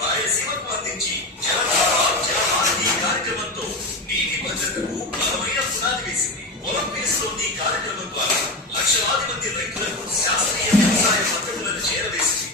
రాయలసీమకు అందించి జలధార జలహారతి కార్యక్రమంతో నీటి భద్రతకు బలమైన పునాది వేసింది. ఒలింపిక్స్ లో ఈ కార్యక్రమం ద్వారా లక్షలాది మంది రైతులకు శాస్త్రీయ వ్యవసాయ పద్ధతులను చేరవేసింది.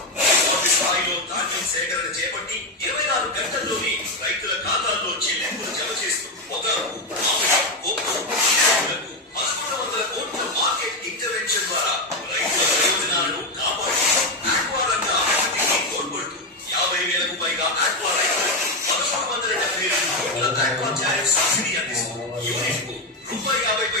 పూర్తి స్థాయిలో ధాన్యం సేకరణ చేపట్టి 24 గంటల్లోనే రైతుల ఖాతాల్లో చెల్లింపులు జమ చేస్తూ పొగాకు, మామిడి, కోకో, రైతులకు 1100 కోట్ల మార్కెట్ ఇంటర్వెన్షన్ ద్వారా రైతుల ప్రయోజనాలను కాపాడుతూ ఆక్వా రంగ అభివృద్ధికి తోడ్పడుతూ 50,000కు పైగా ఆక్వా రైతులకు 1172 కోట్ల ఆక్వా టారిఫ్ సబ్సిడీ అందిస్తూ యూనిట్ కు ₹50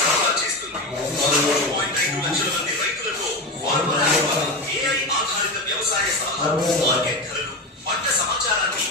సరఫరా చేస్తుంది. 13.5 లక్షల మంది రైతులతో ఫార్మర్ ఆక్వా AI ఆధారిత వ్యవసాయ సలహాలు, మార్కెట్ ధరలు, పంట సమాచారాన్ని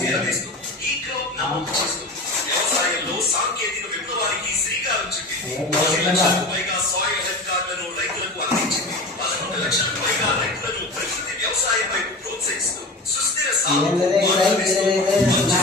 చేరవేస్తూ ఈ క్రాప్ నమోదు చేస్తూ వ్యవసాయంలో సాంకేతిక విప్లవానికి శ్రీకారం చుట్టింది. 10 లక్షలకు పైగా సాయిల్ హెల్త్ కార్డులను రైతులకు అందించింది. 11 లక్షలకు పైగా రైతులను ప్రకృతి వ్యవసాయం వైపు ప్రోత్సహిస్తూ సుస్థిర సాగుకు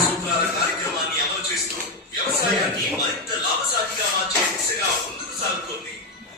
సూత్రాల కార్యక్రమాన్ని అమలు చేస్తూ వ్యవసాయాన్ని మరింత లాభసాటిగా మార్చే దిశగా ముందుకు సాగుతోంది.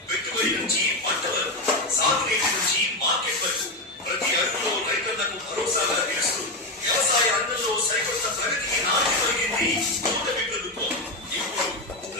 పెట్టుబడి నుంచి పంట వరకు, సాగునీటి నుంచి మార్కెట్ వరకు ప్రతి అడుగులో రైతులకు భరోసాగా నిలుస్తూ వ్యవసాయ రంగంలో సరికొత్త ప్రగతికి నాటి కలిగింది కూటమి ప్రభుత్వం. ఇప్పుడు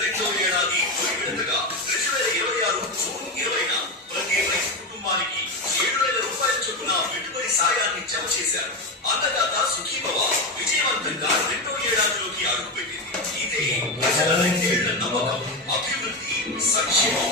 రెండో ఏడాది తొలి విడతగా 2026 జూన్ 20న ప్రతి రైతు కుటుంబానికి ₹7,000 చొప్పున పెట్టుబడి సాయాన్ని జమ చేశారు. అన్నదాత సుఖీభవ విజయవంతంగా రెండో ఏడాదిలోకి అడుగుపెట్టింది. ఇదే ప్రజల 2 ఏళ్ల నమ్మకం, అభివృద్ధి, సంక్షేమం.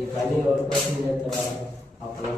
ఈ పని ఎవరికి వచ్చింది అప్పుడు